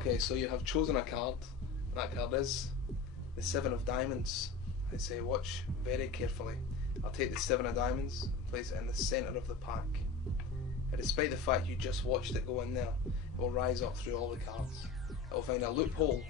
Okay, so you have chosen a card. That card is the 7 of diamonds. I say watch very carefully. I'll take the 7 of diamonds and place it in the centre of the pack. Now, despite the fact you just watched it go in there, it will rise up through all the cards. It will find a loophole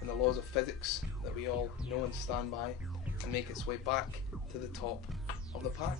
in the laws of physics that we all know and stand by, and make its way back to the top of the pack,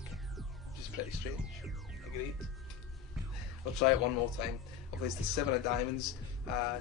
which is pretty strange. Agreed? I'll try it one more time. I'll place the 7 of diamonds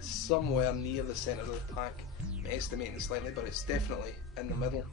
somewhere near the centre of the pack. I'm estimating slightly, but it's definitely in the middle.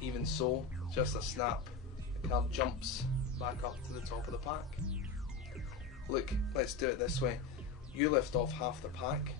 Even so, just a snap, the card jumps back up to the top of the pack. Look, let's do it this way. You lift off half the pack,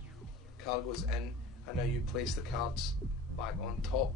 the card goes in, and now you place the cards back on top.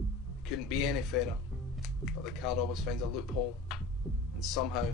It couldn't be any fairer, but the card always finds a loophole and somehow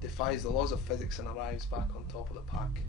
defies the laws of physics and arrives back on top of the pack.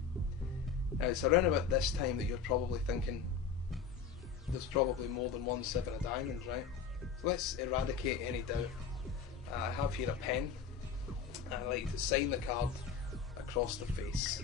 Now it's around about this time that you're probably thinking there's probably more than one 7 of diamonds, right? So let's eradicate any doubt. I have here a pen. I like to sign the card across the face.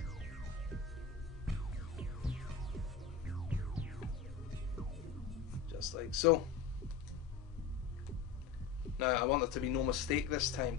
Just like so. Now I want there to be no mistake this time.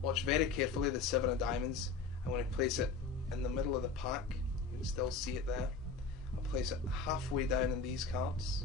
Watch very carefully the 7 of diamonds. I'm going to place it in the middle of the pack. You can still see it there. I'll place it halfway down in these cards.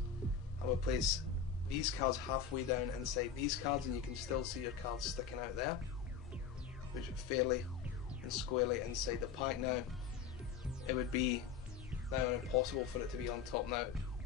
I will place these cards halfway down inside these cards, and you can still see your cards sticking out there, which are fairly and squarely inside the pack. Now it would be now impossible for it to be on top now,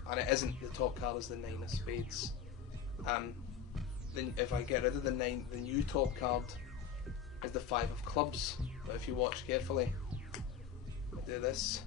and it isn't. The top card is the 9 of spades. Then if I get rid of the 9, the new top card is the 5 of clubs. But if you watch carefully, I do this,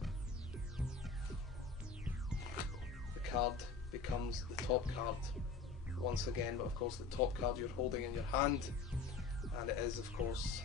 the card becomes the top card once again, but of course the top card you're holding in your hand, and it is of course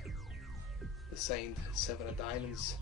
the signed 7 of diamonds.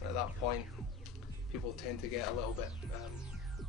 And at that point people tend to get a little bit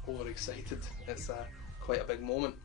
overexcited. It's quite a big moment.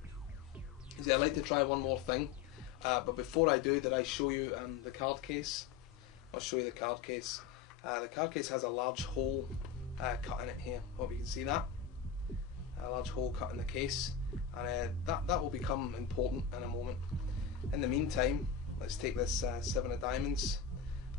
See, I'd like to try one more thing, but before I do, did I show you the card case? I'll show you the card case. The card case has a large hole cut in it here. Hope you can see that. A large hole cut in the case, and that will become important in a moment. In the meantime, let's take this 7 of diamonds,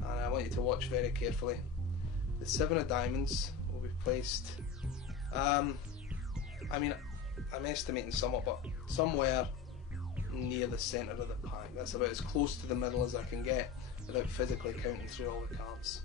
and I want you to watch very carefully. The 7 of diamonds will be placed, I mean, I'm estimating somewhat, but somewhere near the centre of the pack. That's about as close to the middle as I can get without physically counting through all the cards.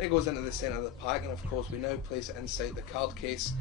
It goes into the centre of the pack, and of course we now place it inside the card case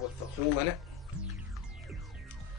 with the hole in it.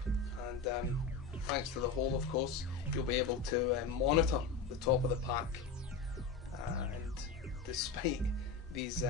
And thanks to the hole, of course, you'll be able to monitor the top of the pack. And despite these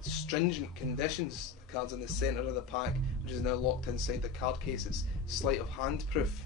stringent conditions, the card's in the centre of the pack, which is now locked inside the card case. It's sleight of hand proof.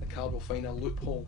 The card will find a loophole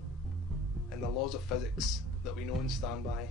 in the laws of physics that we know and stand by,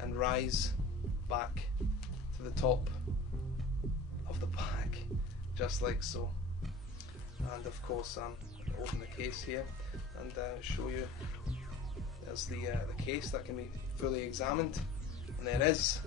and rise back to the top of the pack, just like so. And of course, open the case here and show you. There's the case that can be fully examined, and there is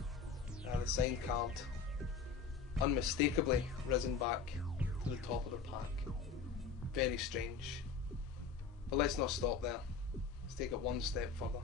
the signed card, unmistakably risen back to the top of the pack. Very strange. But let's not stop there. Let's take it one step further.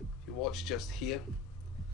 If you watch just here,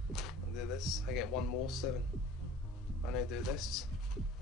and do this, I get one more 7. And I do this,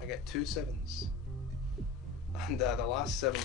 I get 2 7s. And the last 7,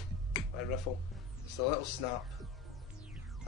I riffle, just a little snap,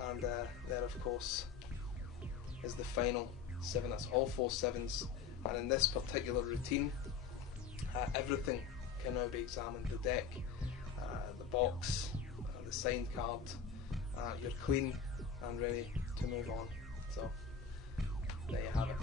and there of course is the final 7. That's all 4 7s. And in this particular routine, everything can now be examined. The deck, the box, the signed card. You're clean and ready to move on. So there you have it.